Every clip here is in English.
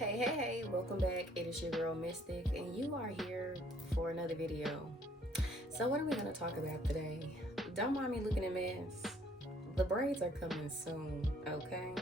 Hey, welcome back. It is your girl Mystic, and you are here for another video. So, what are we going to talk about today? Don't mind me looking a mess. The braids are coming soon, okay?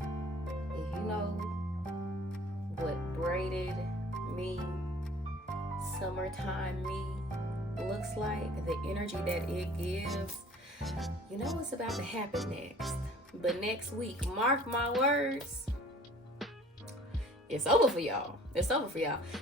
If you know what braided me, summertime me looks like, the energy that it gives, you know what's about to happen next. But next week, mark my words, it's over for y'all.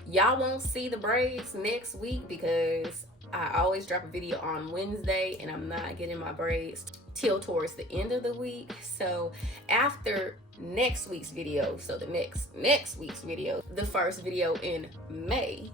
Y'all won't see the braids next week because I always drop a video on Wednesday and I'm not getting my braids till towards the end of the week. So after next week's video, so the next week's video, the first video in May,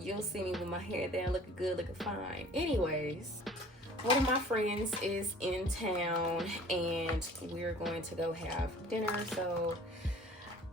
you'll see me with my hair down, looking good, looking fine. Anyways, one of my friends is in town and we're going to go have dinner. So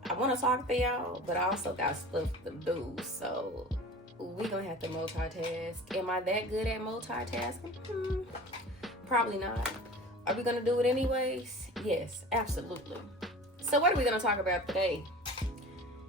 I want to talk to y'all, but I also got stuff to do. So we gonna have to multitask. Am I that good at multitasking? Probably not. Are we gonna do it anyways? Yes, absolutely. So what are we gonna talk about today?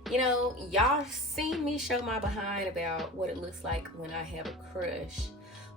You know, y'all seen me show my behind about what it looks like when I have a crush.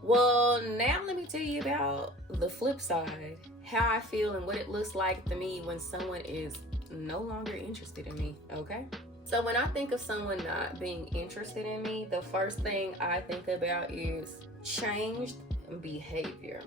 Well, now let me tell you about the flip side, how I feel and what it looks like to me when someone is no longer interested in me, okay? So when I think of someone not being interested in me, the first thing I think about is changed behavior.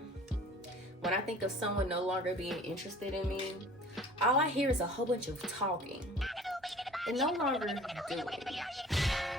When I think of someone no longer being interested in me, all I hear is a whole bunch of talking and no longer doing.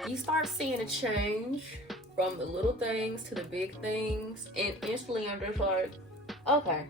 You start seeing a change from the little things to the big things, and instantly I'm just like, okay,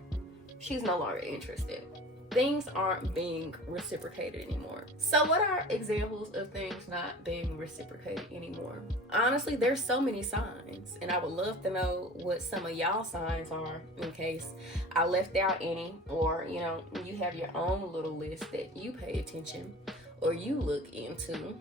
she's no longer interested. Things aren't being reciprocated anymore. So what are examples of things not being reciprocated anymore? Honestly, there's so many signs, and I would love to know what some of y'all signs are in case I left out any, or you know, you have your own little list that you pay attention or you look into.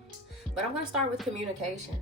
But I'm gonna start with communication,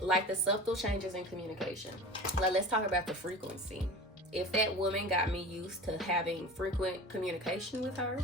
like the subtle changes in communication. Let's talk about the frequency. If that woman got me used to having frequent communication with her,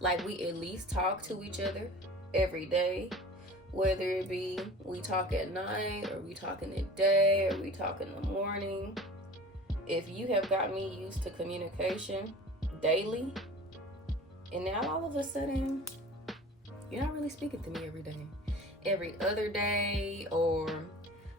like we at least talk to each other every day, whether it be we talk at night or we talk in the day or we talk in the morning. If you have got me used to communication daily, and now all of a sudden you're not really speaking to me every day, every other day, or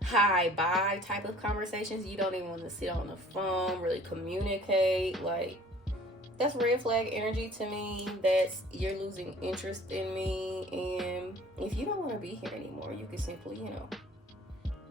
hi, bye type of conversations. You don't even want to sit on the phone, really communicate. Like, that's red flag energy to me. That's you're losing interest in me. And if you don't want to be here anymore, you can simply,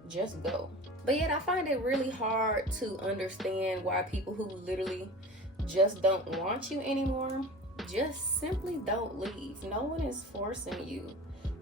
just go. But yet I find it really hard to understand why people who literally just don't want you anymore just simply don't leave. No one is forcing you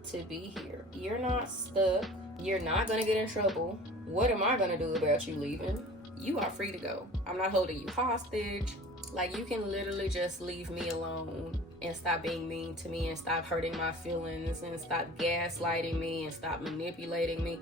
to be here. You're not stuck. You're not gonna get in trouble. What am I gonna do about you leaving? You are free to go. I'm not holding you hostage. Like, you can literally just leave me alone and stop being mean to me and stop hurting my feelings and stop gaslighting me and stop manipulating me.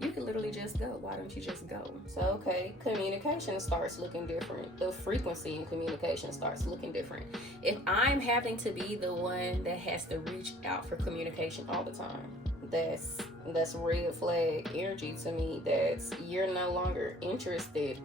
You can literally just go. Why don't you just go? So, okay, communication starts looking different. The frequency in communication starts looking different. If I'm having to be the one that has to reach out for communication all the time, that's red flag energy to me. That's you're no longer interested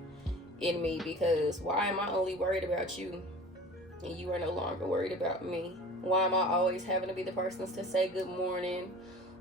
in me, because why am I only worried about you and you are no longer worried about me? Why am I always having to be the person to say good morning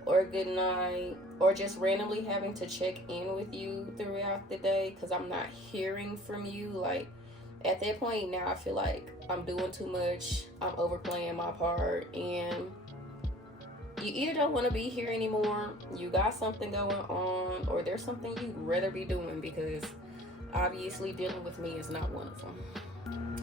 or good night, or just randomly having to check in with you throughout the day because I'm not hearing from you? Like, at that point now I feel like I'm doing too much, I'm overplaying my part, and you either don't want to be here anymore, you got something going on, or there's something you'd rather be doing, because obviously dealing with me is not one of them.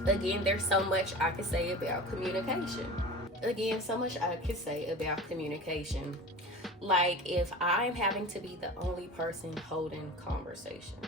Again, there's so much I could say about communication. Like, if I'm having to be the only person holding conversations,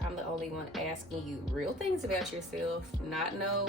I'm the only one asking you real things about yourself, not know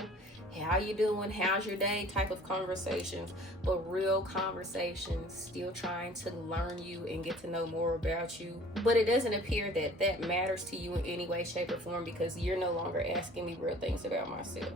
how you doing, how's your day type of conversations, but real conversations, still trying to learn you and get to know more about you. But it doesn't appear that that matters to you in any way, shape, or form, because you're no longer asking me real things about myself.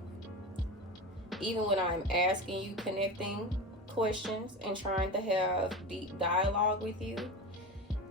Even when I'm asking you, connecting questions and trying to have deep dialogue with you,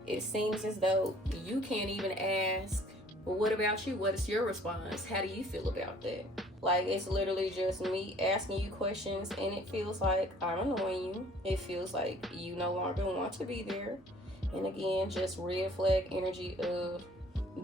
it seems as though you can't even ask, well, what about you? What is your response? How do you feel about that? Like, it's literally just me asking you questions, and it feels like I'm annoying you. It feels like you no longer want to be there. And again, just red flag energy of,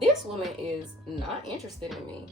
this woman is not interested in me.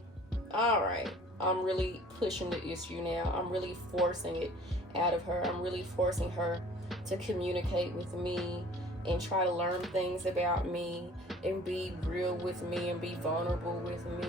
All right, I'm really pushing the issue now. I'm really forcing it out of her. I'm really forcing her to communicate with me and try to learn things about me and be real with me and be vulnerable with me.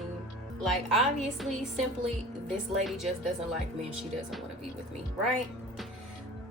Like, obviously, simply, this lady just doesn't like me and she doesn't want to be with me, right?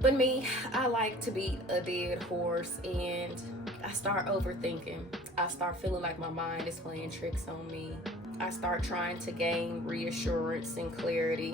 But me, I like to beat a dead horse, and I start overthinking. I start feeling like my mind is playing tricks on me. I start trying to gain reassurance and clarity.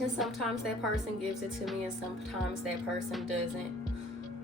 And sometimes that person gives it to me and sometimes that person doesn't.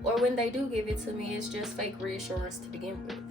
Or when they do give it to me, it's just fake reassurance to begin with.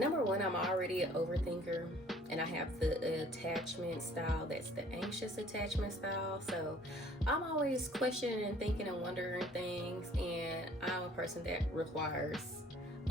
Number one, I'm already an overthinker. And I have the attachment style, that's the anxious attachment style. So I'm always questioning and thinking and wondering things. And I'm a person that requires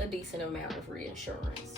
a decent amount of reassurance.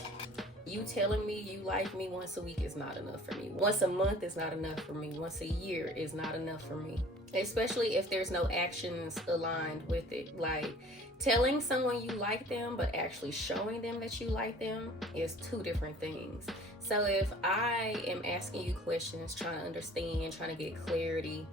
You telling me you like me once a week is not enough for me. Once a month is not enough for me. Once a year is not enough for me. Especially if there's no actions aligned with it. Like, telling someone you like them, but actually showing them that you like them is two different things. So if I am asking you questions, trying to understand, trying to get clarity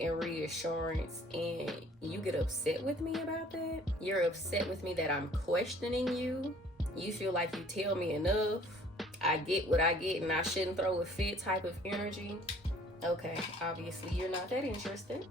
and reassurance, and you get upset with me about that, you're upset with me that I'm questioning you, you feel like you tell me enough, I get what I get and I shouldn't throw a fit type of energy, okay, obviously you're not that interested.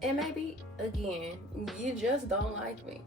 And maybe, again, you just don't like me.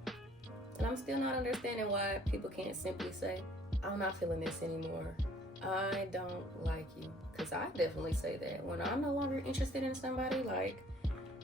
And I'm still not understanding why people can't simply say, I'm not feeling this anymore. I don't like you. Because I definitely say that. When I'm no longer interested in somebody, like,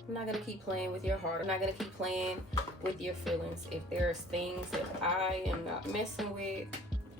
I'm not going to keep playing with your heart. I'm not going to keep playing with your feelings. If there's things that I am not messing with,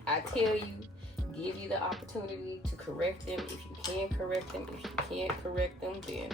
I tell you, give you the opportunity to correct them. If you can correct them, if you can't correct them, then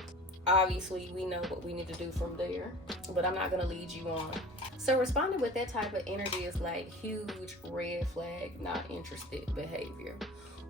obviously we know what we need to do from there. But I'm not going to lead you on. So responding with that type of energy is like huge red flag, not interested behavior.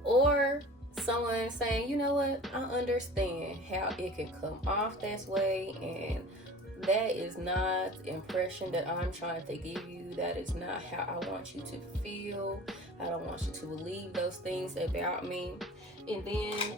Or someone saying, you know what, I understand how it can come off that way, and that is not the impression that I'm trying to give you. That is not how I want you to feel. I don't want you to believe those things about me. And then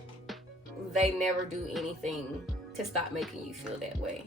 they never do anything to stop making you feel that way.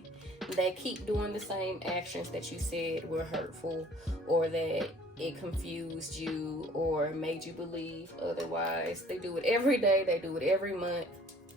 They keep doing the same actions that you said were hurtful, or that it confused you or made you believe otherwise. They do it every day, they do it every month,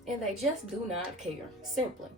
and they just do not care, simply.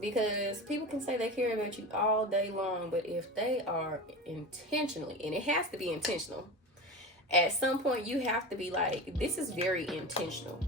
Because people can say they care about you all day long, but if they are intentionally, and it has to be intentional, at some point you have to be like, this is very intentional.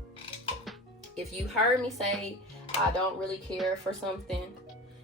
If you heard me say, I don't really care for something,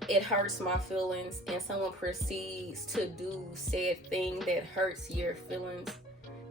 it hurts my feelings, and someone proceeds to do said thing that hurts your feelings,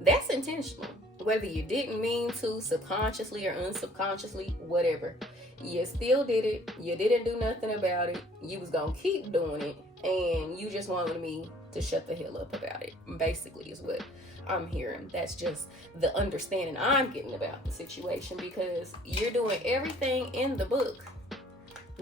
that's intentional. Whether you didn't mean to, subconsciously or unsubconsciously, whatever. You still did it. You didn't do nothing about it. You was gonna keep doing it, and you just wanted me to shut the hell up about it, basically, is what I'm hearing. That's just the understanding I'm getting about the situation, because you're doing everything in the book,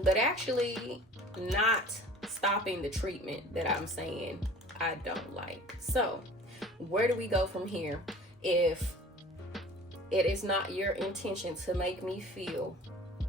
but actually not stopping the treatment that I'm saying I don't like. So where do we go from here? If it is not your intention to make me feel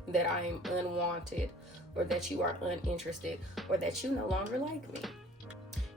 that I am unwanted, or that you are uninterested, or that you no longer like me.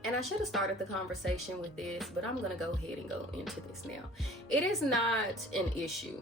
And I should have started the conversation with this, but I'm going to go ahead and go into this now. It is not an issue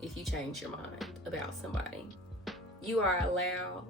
if you change your mind about somebody. You are allowed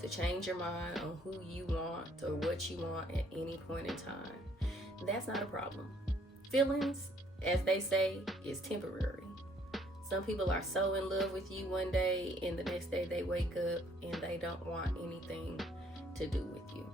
to change your mind on who you want or what you want at any point in time. That's not a problem. Feelings, as they say, is temporary. Some people are so in love with you one day, and the next day they wake up and they don't want anything to do with you.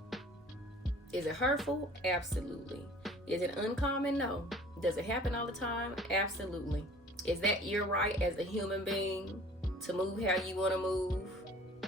Is it hurtful? Absolutely. Is it uncommon? No. Does it happen all the time? Absolutely. Is that your right as a human being to move how you want to move,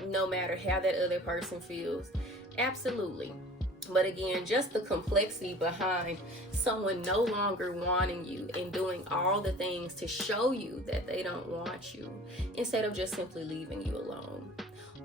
no matter how that other person feels? Absolutely. But again, just the complexity behind someone no longer wanting you and doing all the things to show you that they don't want you instead of just simply leaving you alone.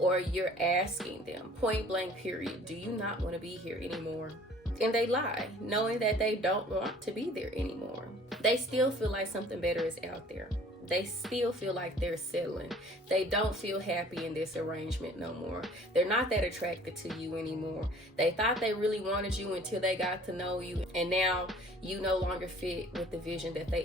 Or you're asking them, point blank period, do you not want to be here anymore? And they lie, knowing that they don't want to be there anymore. They still feel like something better is out there. They still feel like they're settling. They don't feel happy in this arrangement no more. They're not that attracted to you anymore. They thought they really wanted you until they got to know you. And now you no longer fit with the vision that they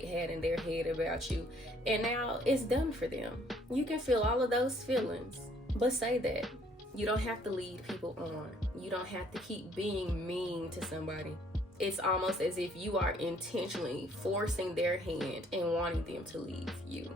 had in their head about you. And now it's done for them. You can feel all of those feelings, but say that. You don't have to lead people on. You don't have to keep being mean to somebody. It's almost as if you are intentionally forcing their hand and wanting them to leave you.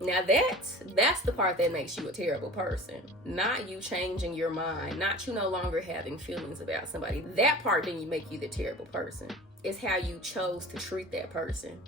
Now that's the part that makes you a terrible person. Not you changing your mind, not you no longer having feelings about somebody. That part didn't make you the terrible person. It's how you chose to treat that person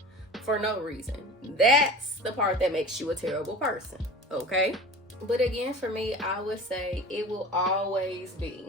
for no reason. That's the part that makes you a terrible person, okay? But again, for me, I would say it will always be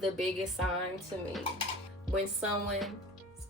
the biggest sign to me when someone's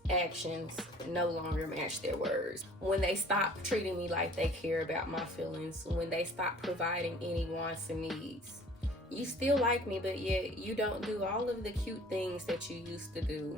actions no longer match their words. When they stop treating me like they care about my feelings. When they stop providing any wants and needs. You still like me, but yet you don't do all of the cute things that you used to do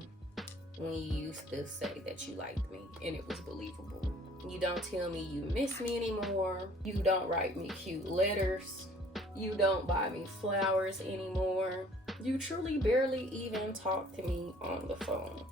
when you used to say that you liked me and it was believable. You don't tell me you miss me anymore. You don't write me cute letters. You don't buy me flowers anymore. You truly barely even talk to me on the phone.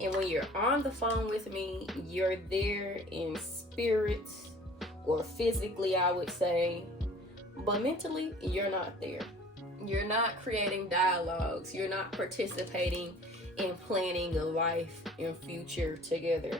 And when you're on the phone with me, you're there in spirit or physically, I would say. But mentally, you're not there. You're not creating dialogues. You're not participating in planning a life and future together.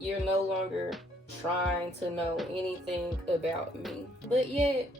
You're no longer trying to know anything about me. But yet,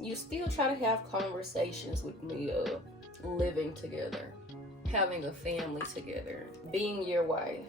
you still try to have conversations with me of living together, having a family together, being your wife.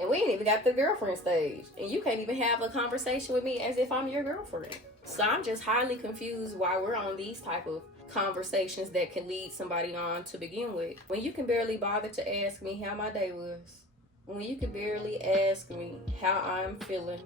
And we ain't even got the girlfriend stage. And you can't even have a conversation with me as if I'm your girlfriend. So I'm just highly confused why we're on these type of conversations that can lead somebody on to begin with. When you can barely bother to ask me how my day was. When you can barely ask me how I'm feeling.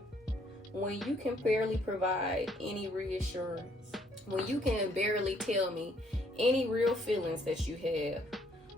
When you can barely provide any reassurance. When you can barely tell me any real feelings that you have.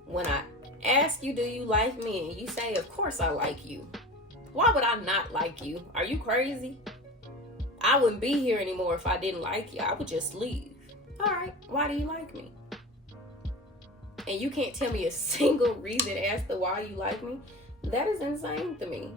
When I ask you, do you like me? And you say, of course I like you. Why would I not like you? Are you crazy? I wouldn't be here anymore if I didn't like you. I would just leave. All right, why do you like me? And you can't tell me a single reason as to why you like me? That is insane to me.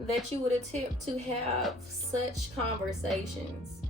That you would attempt to have such conversations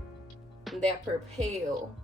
that propel,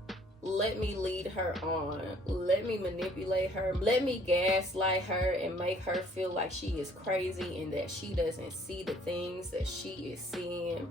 let me lead her on, let me manipulate her, let me gaslight her and make her feel like she is crazy and that she doesn't see the things that she is seeing.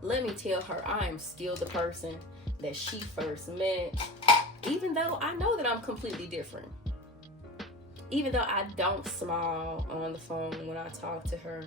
Let me tell her I am still the person that she first met, even though I know that I'm completely different. Even though I don't smile on the phone when I talk to her.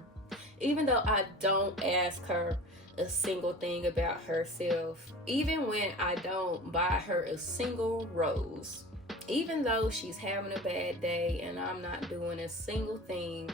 Even though I don't ask her a single thing about herself. Even when I don't buy her a single rose. Even though she's having a bad day and I'm not doing a single thing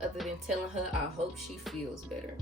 other than telling her I hope she feels better.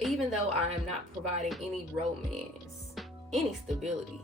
Even though I am not providing any romance, any stability,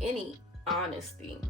any honesty,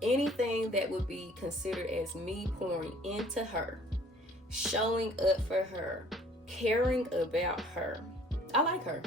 anything that would be considered as me pouring into her, showing up for her, caring about her. I like her.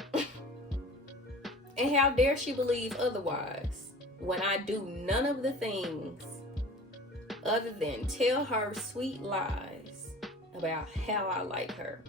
And how dare she believe otherwise when I do none of the things other than tell her sweet lies about how I like her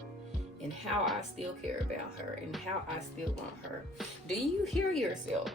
and how I still care about her and how I still want her. Do you hear yourself?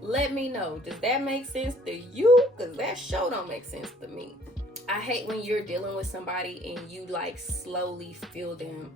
Let me know. Does that make sense to you? Because that sure don't make sense to me. I hate when you're dealing with somebody and you like slowly feel them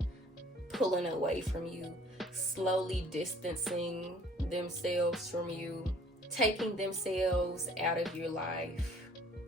pulling away from you, slowly distancing themselves from you, taking themselves out of your life,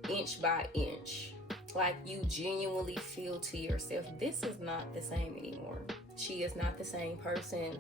inch by inch. Like you genuinely feel to yourself, this is not the same anymore. She is not the same person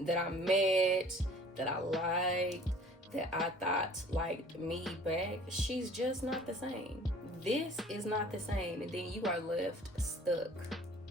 that I met, that I liked, that I thought liked me back, she's just not the same. This is not the same. And then you are left stuck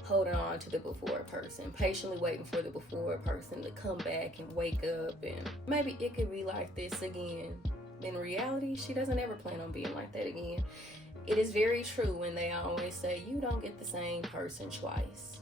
holding on to the before person, patiently waiting for the before person to come back and wake up, and maybe it could be like this again. In reality, she doesn't ever plan on being like that again. It is very true when they always say you don't get the same person twice.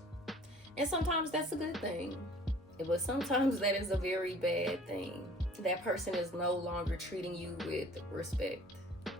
And sometimes that's a good thing, but sometimes that is a very bad thing. That person is no longer treating you with respect.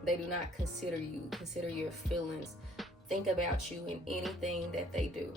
They do not consider you, consider your feelings, think about you in anything that they do.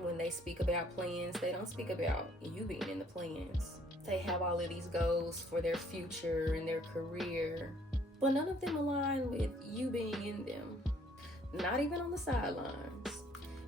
When they speak about plans, they don't speak about you being in the plans. They have all of these goals for their future and their career, but none of them align with you being in them. Not even on the sidelines.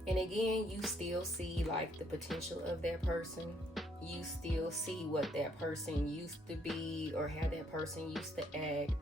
And again, you still see like the potential of that person. You still see what that person used to be or how that person used to act.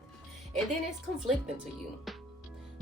And then it's conflicting to you.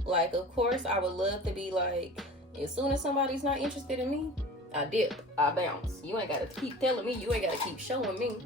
Like, of course, I would love to be like, as soon as somebody's not interested in me, I dip, I bounce. You ain't got to keep telling me, you ain't got to keep showing me.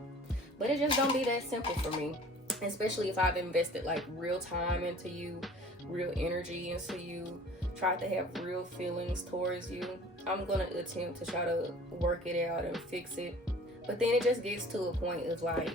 But it just don't be that simple for me. Especially if I've invested like real time into you, real energy into you, tried to have real feelings towards you. I'm going to attempt to try to work it out and fix it. But then it just gets to a point of like,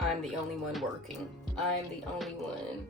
I'm the only one working. I'm the only one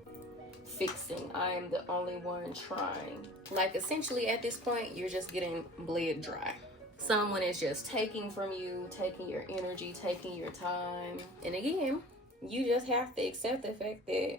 fixing. I'm the only one trying. Like, essentially at this point, you're just getting bled dry. Someone is just taking from you, taking your energy, taking your time. And again, you just have to accept the fact that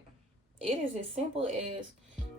it is as simple as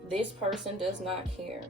this person does not care.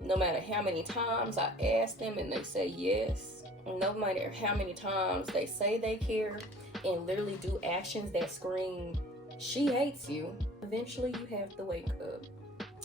No matter how many times I ask them and they say yes, no matter how many times they say they care and literally do actions that scream, she hates you, eventually you have to wake up.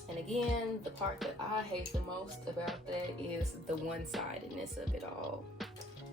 And again, the part that I hate the most about that is the one-sidedness of it all.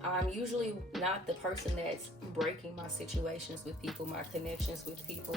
I'm usually not the person that's breaking my situations with people, my connections with people.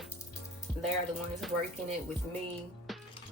They're the ones breaking it with me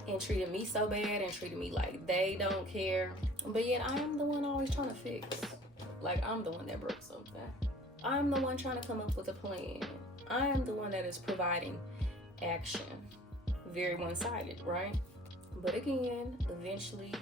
and treating me so bad and treating me like they don't care. But yet I am the one always trying to fix. Like, I'm the one that broke something. I'm the one trying to come up with a plan. I am the one that is providing action. Very one-sided, right? But again, eventually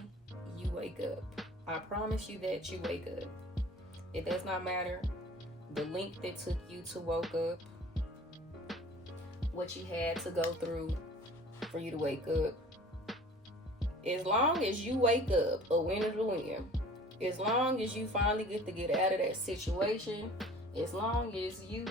you wake up. I promise you that you wake up. It does not matter the length that took you to woke up, what you had to go through for you to wake up. As long as you wake up, a win is a win. As long as you finally get to get out of that situation, as long as you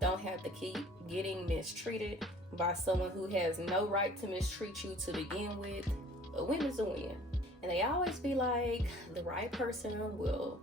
don't have to keep getting mistreated by someone who has no right to mistreat you to begin with, a win is a win. And they always be like, the right person will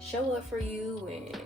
show up for you and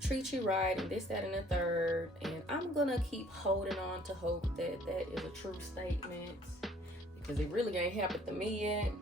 treat you right and this, that, and the third. And I'm gonna keep holding on to hope that that is a true statement, because it really ain't happened to me yet.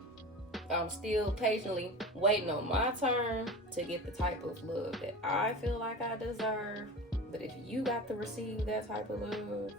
I'm still patiently waiting on my turn to get the type of love that I feel like I deserve. But if you got to receive that type of love,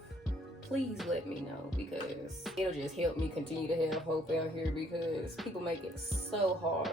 please let me know, because it'll just help me continue to have hope out here, because people make it so hard.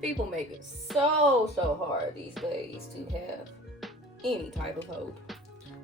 People make it so hard these days to have any type of hope.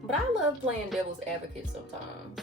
But I love playing devil's advocate sometimes.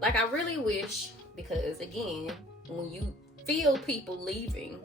Like, I really wish, because again, when you feel people leaving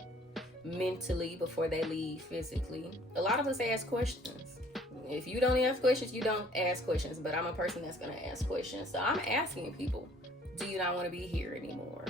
mentally before they leave physically, a lot of us ask questions. If you don't ask questions, you don't ask questions. But I'm a person that's going to ask questions. So I'm asking people, do you not want to be here anymore?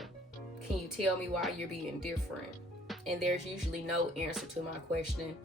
Can you tell me why you're being different? And there's usually no answer to my question.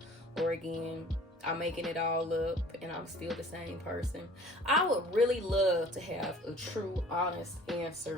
Or again, I'm making it all up and I'm still the same person. I would really love to have a true, honest answer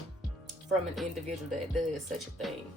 from an individual that does such a thing.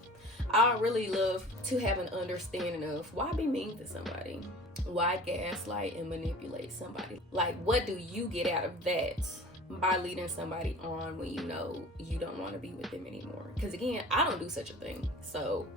I really love to have an understanding of why be mean to somebody. Why gaslight and manipulate somebody? Like, what do you get out of that by leading somebody on when you know you don't want to be with them anymore? Because again, I don't do such a thing. So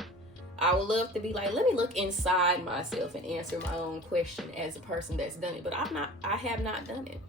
I would love to be like, let me look inside myself and answer my own question as a person that's done it. But I have not done it.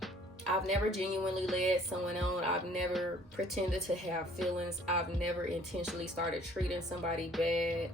I've never genuinely led someone on. I've never pretended to have feelings. I've never intentionally started treating somebody bad.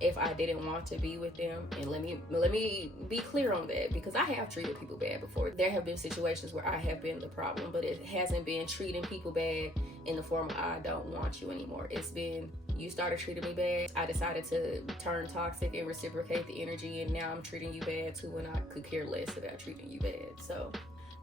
if I didn't want to be with them. And let me be clear on that, because I have treated people bad before. There have been situations where I have been the problem, but it hasn't been treating people bad in the form of I don't want you anymore. It's been, you started treating me bad, I decided to turn toxic and reciprocate the energy, and now I'm treating you bad too, and I could care less about treating you bad. So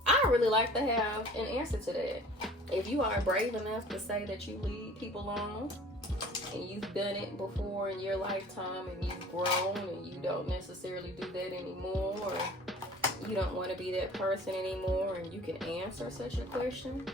I really like to have an answer to that. If you are brave enough to say that you lead people on, and you've done it before in your lifetime, and you've grown, and you don't necessarily do that anymore, or you don't want to be that person anymore, and you can answer such a question,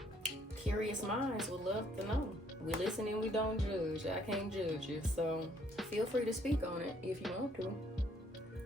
curious minds would love to know. We listen and we don't judge. I can't judge you, so feel free to speak on it if you want to,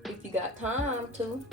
if you got time to,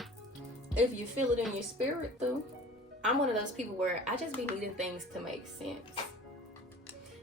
if you feel it in your spirit to. I'm one of those people where I just be needing things to make sense.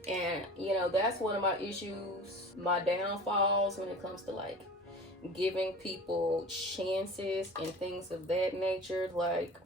And, you know, that's one of my issues, my downfalls when it comes to, like, giving people chances and things of that nature. Like,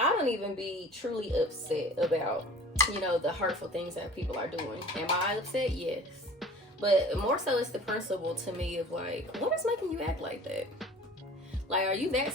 I don't even be truly upset about, you know, the hurtful things that people are doing. Am I upset? Yes. But more so it's the principle to me of, like, what is making you act like that? Like, are you that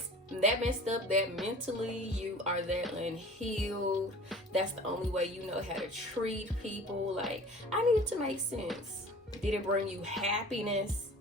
messed up, that mentally you are that unhealed? That's the only way you know how to treat people? Like, I need it to make sense. Did it bring you happiness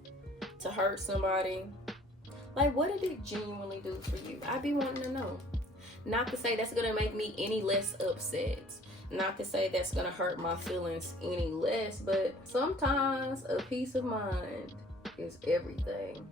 to hurt somebody? Like, what did it genuinely do for you? I be wanting to know. Not to say that's gonna make me any less upset. Not to say that's gonna hurt my feelings any less, but sometimes a peace of mind is everything.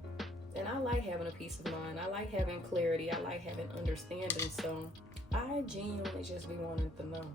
And I like having a peace of mind. I like having clarity. I like having understanding. So I genuinely just be wanting to know.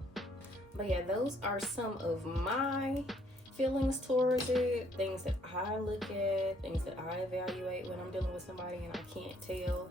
But yeah, those are some of my feelings towards it. Things that I look at, things that I evaluate when I'm dealing with somebody and I can't tell.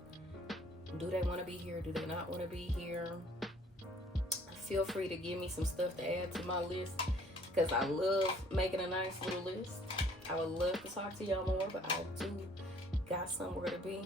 Do they want to be here? Do they not want to be here? Feel free to give me some stuff to add to my list, because I love making a nice little list. I would love to talk to y'all more, but I do got somewhere to be.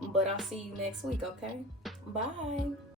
But I'll see you next week, okay? Bye.